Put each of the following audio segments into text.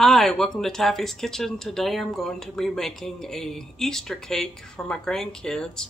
Hi, welcome to Taffy's Kitchen. Today I'm going to be making a Easter cake for my grandkids,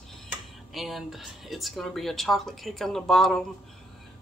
and it's going to be a chocolate cake on the bottom,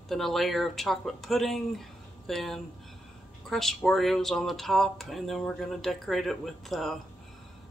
then a layer of chocolate pudding, then crushed Oreos on the top, and then we're going to decorate it with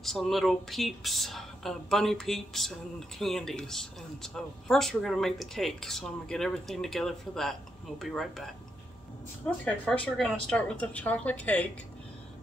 some little peeps, bunny peeps and candies. And so first we're going to make the cake, so I'm going to get everything together for that. We'll be right back. Okay, first we're going to start with the chocolate cake.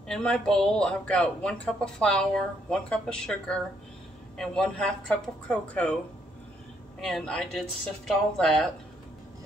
In my bowl, I've got 1 cup of flour, 1 cup of sugar, and 1/2 cup of cocoa. And I did sift all that.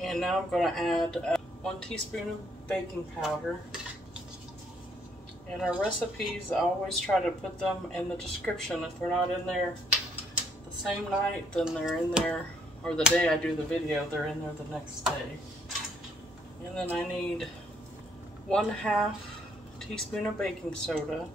And now I'm going to add 1 teaspoon of baking powder. And our recipes, I always try to put them in the description. If they're not in there the same night, then they're in there, or the day I do the video, they're in there the next day. And then I need 1/2 teaspoon of baking soda,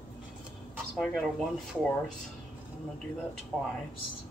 so I got a 1/4. I'm going to do that twice.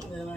And then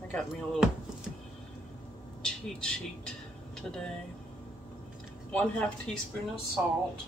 I got me a little cheat sheet today. 1/2 teaspoon of salt,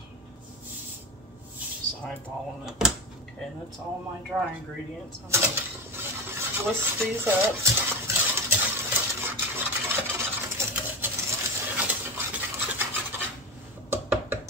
just eyeballing it. Okay, and that's all my dry ingredients. I'm going to whisk these up.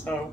So,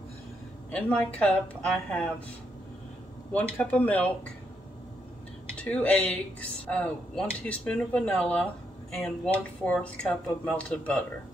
in my cup, I have 1 cup of milk, 2 eggs, 1 teaspoon of vanilla, and 1/4 cup of melted butter.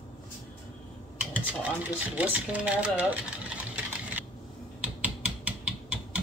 And so I'm just whisking that up.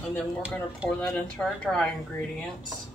And then we're going to pour that into our dry ingredients.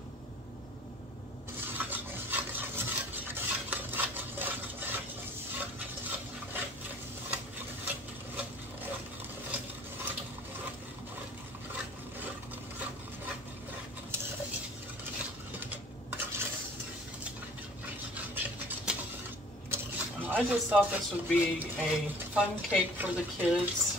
I just thought this would be a fun cake for the kids.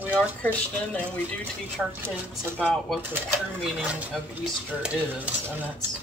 We are Christian, and we do teach our kids about what the true meaning of Easter is, and that's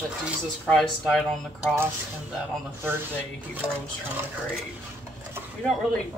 that Jesus Christ died on the cross and that on the 3rd day he rose from the grave. We don't really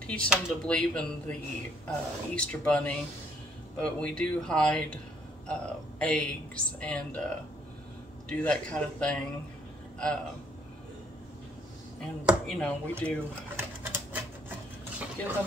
teach them to believe in the Easter bunny, but we do hide eggs and do that kind of thing. And, you know, we do give them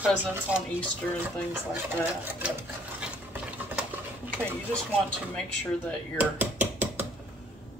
presents on Easter and things like that. But, okay, you just want to make sure that your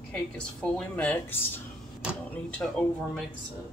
cake is fully mixed. You don't need to over mix it.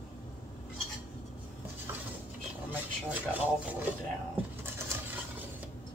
Just want to make sure I got all the way down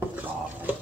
to the bottom.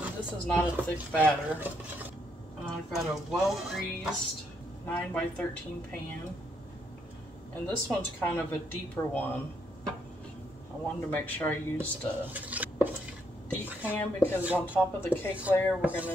And this is not a thick batter. I've got a well-greased 9 by 13 pan, and this one's kind of a deeper one. I wanted to make sure I used a deep pan because on top of the cake layer I'm going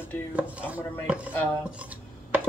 to make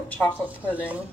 chocolate pudding.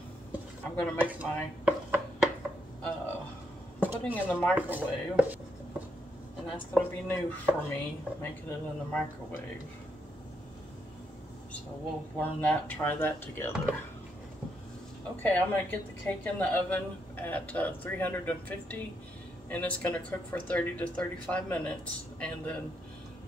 I'm going to make my pudding in the microwave, and that's going to be new for me, making it in the microwave. So we'll learn that, try that together. Okay, I'm going to get the cake in the oven at 350, and it's going to cook for 30 to 35 minutes, and then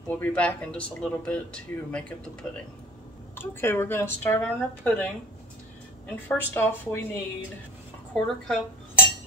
we'll be back in just a little bit to make up the pudding. Okay, we're going to start on our pudding, and first off we need 1/4 cup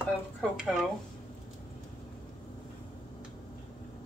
of cocoa.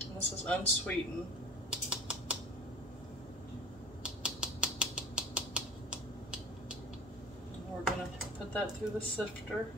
And this is unsweetened. We're going to put that through the sifter.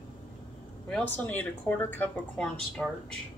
We also need 1/4 cup of cornstarch.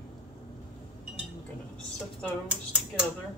I'm going to sift those together.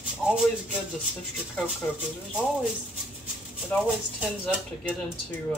It's always good to sift your cocoa because it always tends up to get into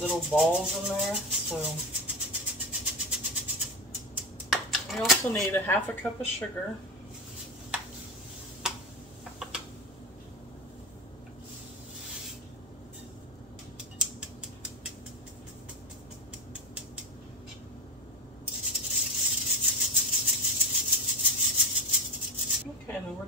little balls in there. So we also need 1/2 cup of sugar.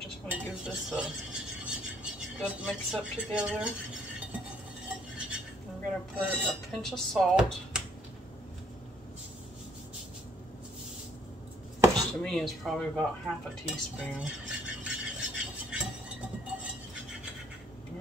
just going to give this a good mix up together. We're going to put a pinch of salt, which to me is probably about half a teaspoon.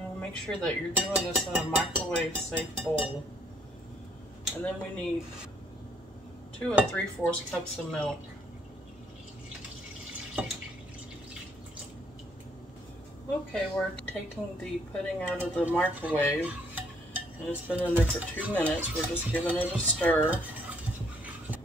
And make sure that you're doing this in a microwave safe bowl. And then we need 2 3/4 cups of milk. Okay, we're taking the pudding out of the microwave, and it's been in there for 2 minutes. We're just giving it a stir,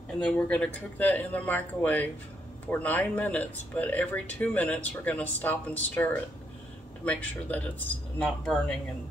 and then we're going to cook that in the microwave for 9 minutes, but every 2 minutes we're going to stop and stir it to make sure that it's not burning and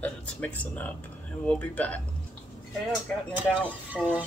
that it's mixing up, and we'll be back. Okay, I've gotten it out for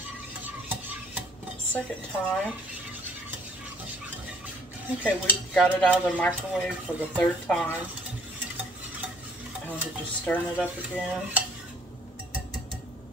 the second time. Okay, we've got it out of the microwave for the 3rd time. And we're just stirring it up again.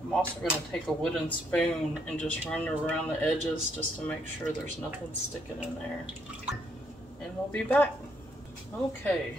I'm also going to take a wooden spoon and just run it around the edges just to make sure there's nothing sticking in there. And we'll be back. Okay.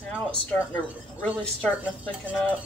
Now it's really starting to thicken up.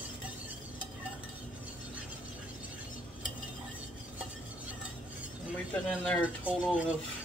And we've been in there a total of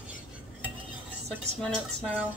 6 minutes now.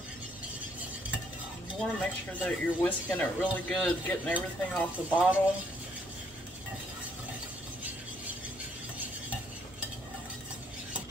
You want to make sure that you're whisking it really good, getting everything off the bottom.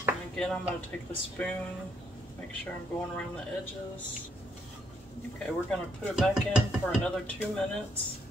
And again, I'm going to take the spoon, make sure I'm going around the edges. Okay, we're going to put it back in for another 2 minutes.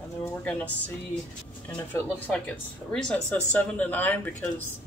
And then we're going to see, and if it looks like it's, the reason it says 7 to 9 because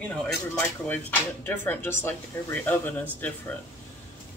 you know, every microwave's different, just like every oven is different.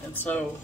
And so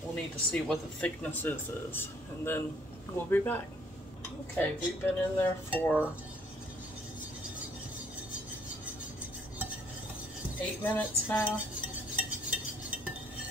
we'll need to see what the thickness is, and then we'll be back. Okay, we've been in there for 8 minutes now.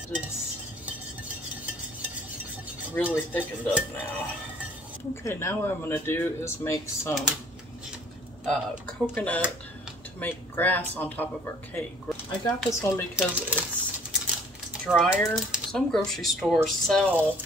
It is really thickened up now. Okay, now what I'm going to do is make some coconut to make grass on top of our cake. I got this one because it's drier. Some grocery stores sell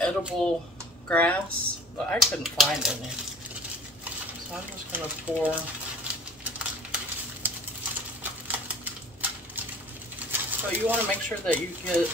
edible grass, but I couldn't find any. So I'm just going to pour so you want to make sure that you get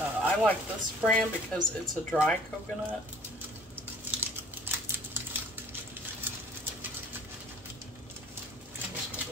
I like this brand because it's a dry coconut.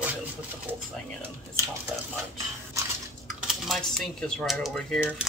Go ahead and put the whole thing in. It's not that much. My sink is right over here. If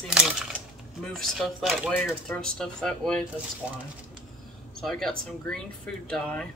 you see me move stuff that way or throw stuff that way, that's why. So I got some green food dye.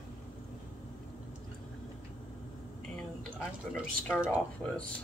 And I'm going to start off with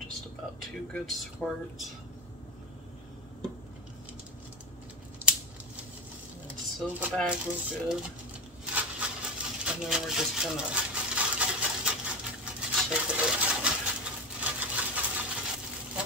just about 2 good squirts. Seal the bag real good, and then we're just gonna shake it around.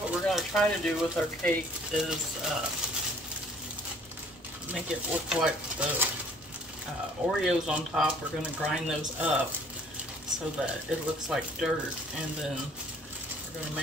What we're gonna try to do with our cake is make it look like the Oreos on top. We're gonna grind those up so that it looks like dirt, and then we're gonna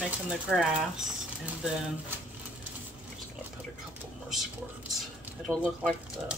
making the grass, and then I'm just gonna put a couple more squirts. It'll look like the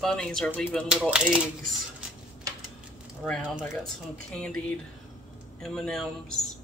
bunnies are leaving little eggs around. I got some candied M&M's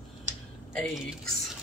eggs.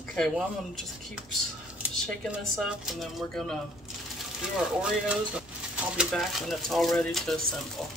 Okay, well I'm going to just keep shaking this up, and then we're going to do our Oreos. I'll be back when it's all ready to assemble.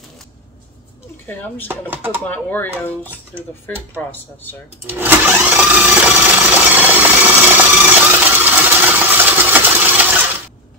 Okay, I'm just going to put my Oreos through the food processor.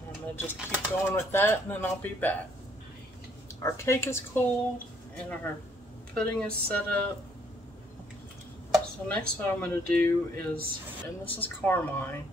I'm going to just keep going with that, and then I'll be back. Our cake is cold, and our pudding is set up. So next what I'm going to do is, and this is Carmine,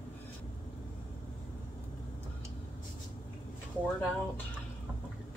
pour it out.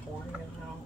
Pouring it out.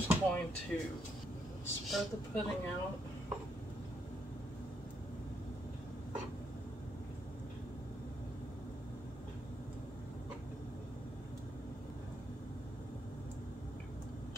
just going to spread the pudding out.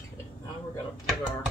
Okay, now we're going to put our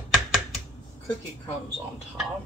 cookie crumbs on top.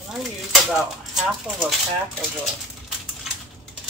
And I use about half of a pack of the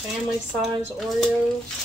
family size Oreos.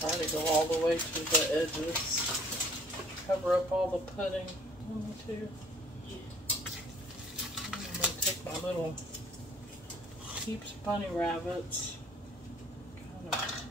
Try to go all the way to the edges. Cover up all the pudding. Let me too. I'm going to take my little Peeps bunny rabbits, kind of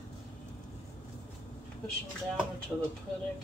push them down into the pudding.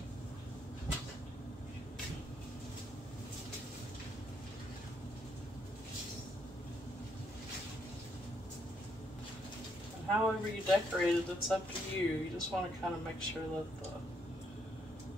And however you decorate it, it's up to you. You just want to kind of make sure that the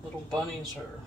little bunnies are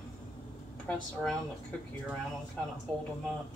pressed around the cookie around and kind of hold them up.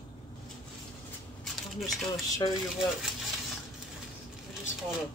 I'm just going to show you what. I just want to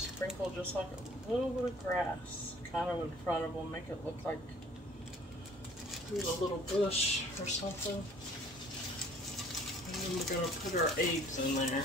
sprinkle just like a little bit of grass kind of in front of them, make it look like a little bush or something. And then we're going to put our eggs in there.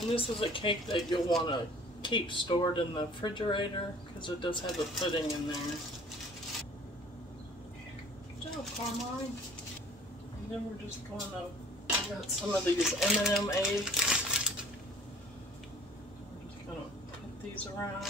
And this is a cake that you'll want to keep stored in the refrigerator because it does have the pudding in there. Good job, Carmine. And then we're just going to, I got some of these M&M eggs. We're just going to put these around.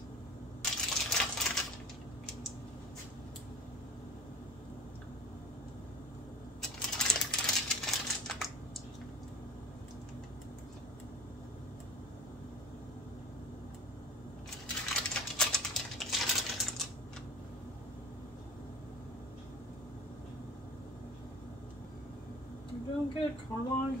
You're doing good, Carmine.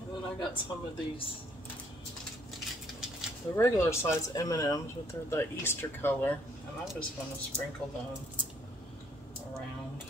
And then I got some of these, the regular size M&Ms, but they're the Easter color, and I'm just going to sprinkle them around.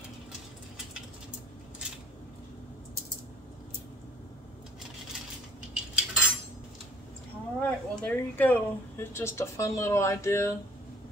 Alright, well there you go. It's just a fun little idea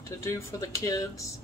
to do for the kids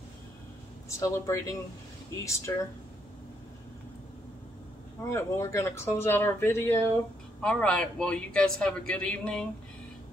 celebrating Easter. Alright, well we're going to close out our video. Alright, well you guys have a good evening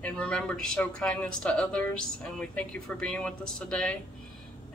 and remember to show kindness to others, and we thank you for being with us today,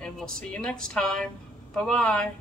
and we'll see you next time. Bye bye.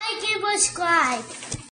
Like and subscribe.